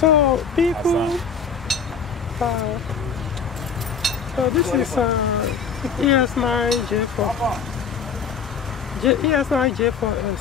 So people, so this is ES9J4S.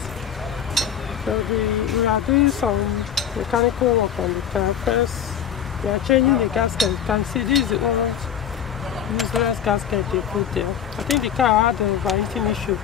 So we are doing some mechanical work on the car. First, we are changing the gasket. You can see this is the old useless gasket they put there. I think the car had a overheating issue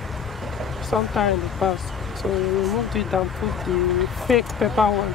sometime in the past, so we removed it and put the fake paper one.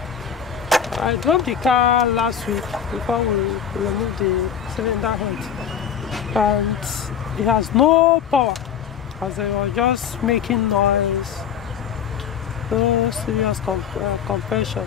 I drove the car last week before we removed the cylinder head, and it has no power as it was just making noise, no serious compression,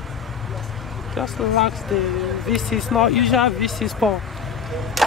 just lacks the V6, not usual V6 power.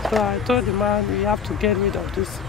So I told the man we have to get rid of this.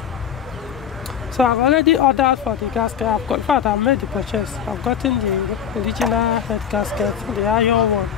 So I've already ordered for the gasket. In fact, I've made the purchase. I've gotten the original head gasket, the iron one.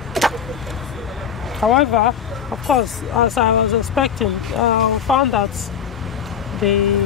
However, of course, as I was expecting, I found that the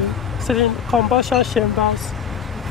combustion chambers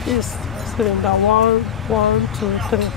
is cylinder 1, 1, 2, 3.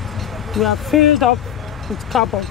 We are filled up with carbon,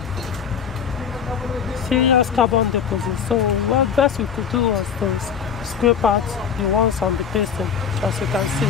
serious carbon deposits. So what best we could do was to scrape out the ones on the piston, as you can see.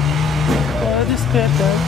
We already scraped them.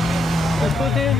We're putting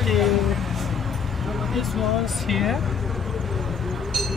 these ones here.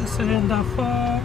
Cylinder 4,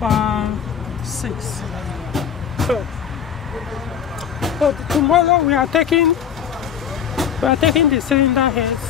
5, 6. So tomorrow we are taking the cylinder heads. I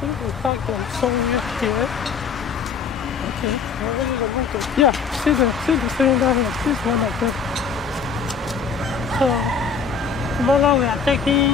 think we pack them somewhere here. Okay, yeah, see the cylinder head. This one of them. So tomorrow we are taking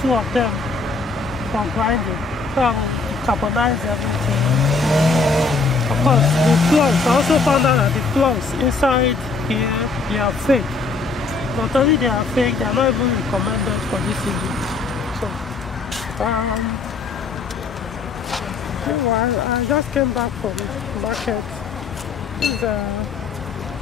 2 of them for grinding. So I will carbonize everything. Of course, the plugs, I also found out that the plugs inside here, they are fake. Not only they are fake, they are not even recommended for this engine. So, meanwhile, I just came back from the market. This is a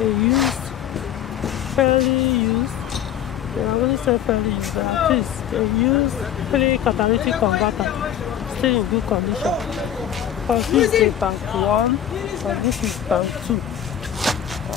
used, fairly used, I wouldn't say fairly used, but at least a used 3 catalytic converter, still in good condition. Because this is tank 1 and this is tank 2. I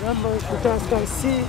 don't know if you guys can see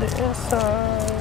the inside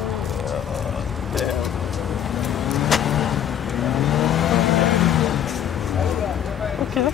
there. Okay,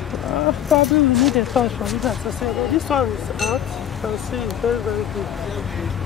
probably we need a touch for you guys to say that this one is out. You can see it's very, very good.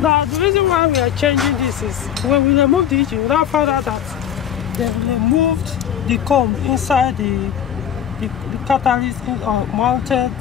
Now, the reason why we are changing this is when we removed the engine, we now found out that they removed the comb inside the catalyst mounted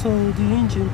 to the engine,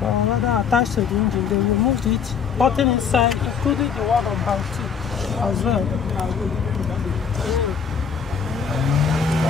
or rather attached to the engine. They removed it, nothing inside, including the one on tank 2 as well.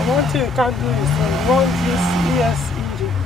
One thing you can do is to run this ES engine,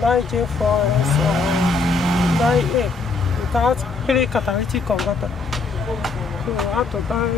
9J4S or 9A, without 3 catalytic converter. So I have to buy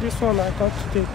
this one I got today.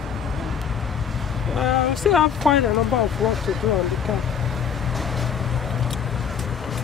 We still have quite a number of work to do on the car.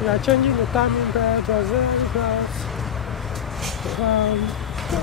We are changing the timing belt, auxiliary belts,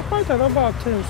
quite a number of things.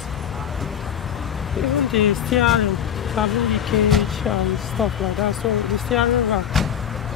Even the steering, having leakage and stuff like that. So the steering rack.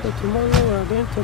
So tomorrow we are going to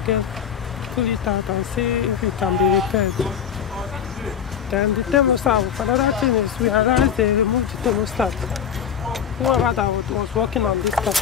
pull it out and see if it can be repaired. Then the thermostat. Another thing is we realized they removed the thermostat. Whoever that was working on this car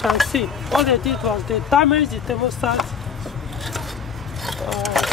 can see. All they did was they damaged the thermostat.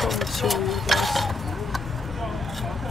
Let me show you guys.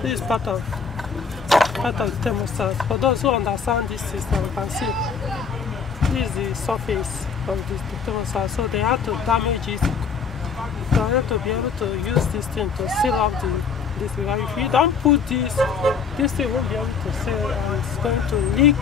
This is part of the thermostat. For those who understand this system, you can see this is the surface of the thermostat. So they had to damage it in order to be able to use this thing to seal up this thing. If you don't put this thing won't be able to seal, and it's going to leak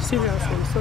seriously. So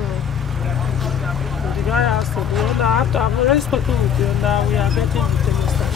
the guy has to do it. I've already spoken with you. Now we are getting the thermostat.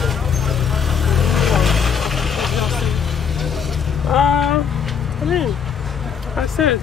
I mean, I said I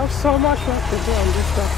have so much work to do on this car.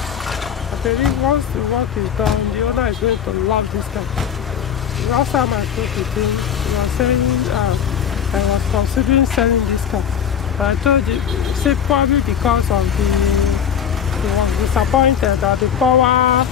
I believe once the work is done, the owner is going to love this car. The last time I spoke with him, he was saying I was considering selling this car. But I told you, say probably because of he was disappointed that the power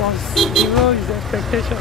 was below his expectation.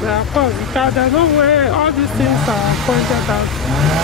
But of course, there's no way all these things are pointed out.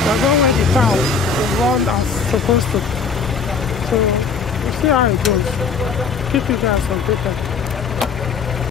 There's no way the car will run as supposed to. So we'll see how it goes. Keep you guys updated.